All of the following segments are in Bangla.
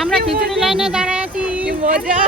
আমরা খিচুড়ি লাইনে দাঁড়ায় আছি, কি মজা,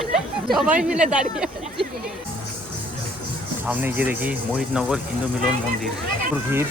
সবাই মিলে দাঁড়িয়ে আছি। সামনে গিয়ে দেখি মোহিতনগর হিন্দু মিলন মন্দির, ভিড়,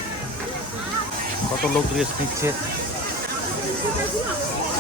কত লোক ড্রেস নিচ্ছে,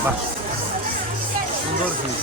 বাহ সুন্দর ভিড়,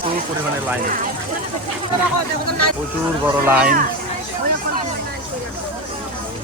প্রচুর পরিমাণে লাইন, প্রচুর বড় লাইন,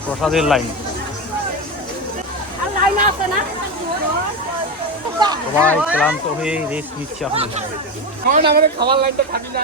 প্রসাদের লাইন, সবাই ক্লান্ত হয়ে রেস্ট নিচ্ছে এখন। খাবার লাইনটা খাবি না।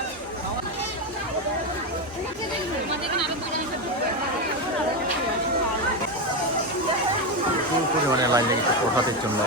প্রচুর পরিমাণে লাইন লেগেছে প্রসাদের জন্য।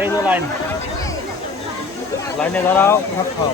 এই যে লাইন, লাইনে দাঁড়াও, প্রসাদ খাও।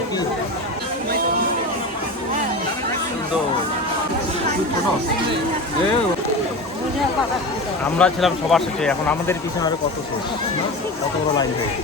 আমরা ছিলাম সবার শেষে, এখন আমাদের পিছনে আরো কত শেষ, কত বড় লাইন হয়েছে।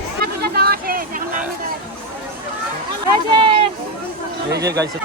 এই যে গাইছে,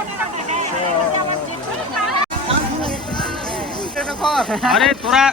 আরে তোরা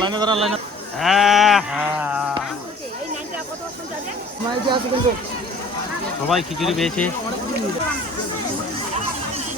লাইনে দাঁড়া, লাইনে, হ্যাঁ হ্যাঁ, সবাই খিচুড়ি পেয়েছে।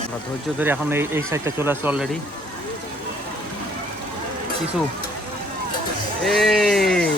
আমরা ধৈর্য ধরে এখন এই সাইডটা চলে আসছে অলরেডি। কিছু এই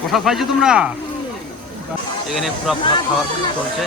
প্রসাদ পাইছো তোমরা? এখানে পুরো প্রসাদ খাওয়া চলছে।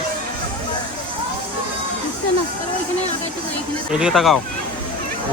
এদিকে তাকাও,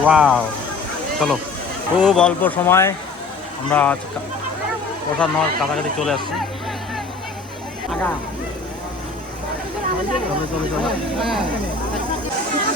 ওয়াও, চলো। খুব অল্প সময় আমরা প্রসাদ নেওয়ার কাছাকাছি চলে আসছি।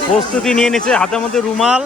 প্রস্তুতি নিয়ে নিচ্ছে, হাতের মধ্যে রুমাল,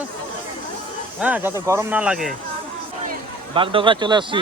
হ্যাঁ, যাতে গরম না লাগে। বাগডোগরা চলে আসছি,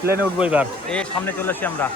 প্লেনে উঠবো এবার। এই সামনে চলে আসছি আমরা,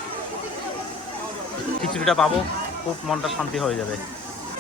খিচুড়িটা পাবো, খুব মনটা শান্তি হয়ে যাবে।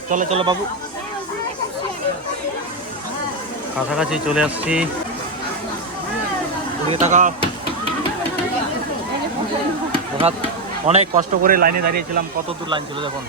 চলো চলো বাবু, কাছাকাছি চলে আসছি। অনেক কষ্ট করে লাইনে দাঁড়িয়েছিলাম, কত দূর লাইন ছিল দেখুন।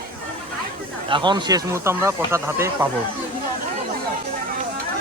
এখন শেষ মুহূর্তে আমরা প্রসাদ হাতে পাবো,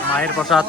মায়ের প্রসাদ।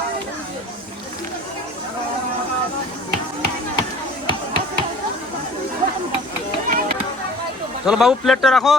চলো বাবু, প্লেটটা রাখো,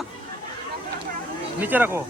নিচে রাখো,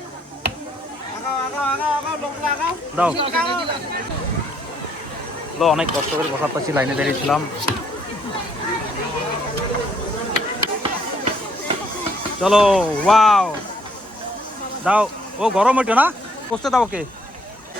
দাও। অনেক কষ্ট করে প্রসাদ পাচ্ছি, লাইনে দাঁড়িয়েছিলাম। চলো, ওয়াও, দাও। ও গরম ওইটা না, বসতে দাও ওকে,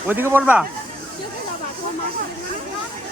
ওইদিকে বলবা,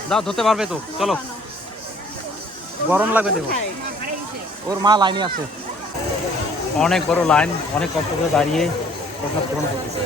দাও, ধরতে পারবে তো। চলো, গরম লাগবে, দেখো ওর মা লাইনে আছে। অনেক বড় লাইন, অনেক কষ্ট করে দাঁড়িয়ে প্রসাদ গ্রহণ করতেছে।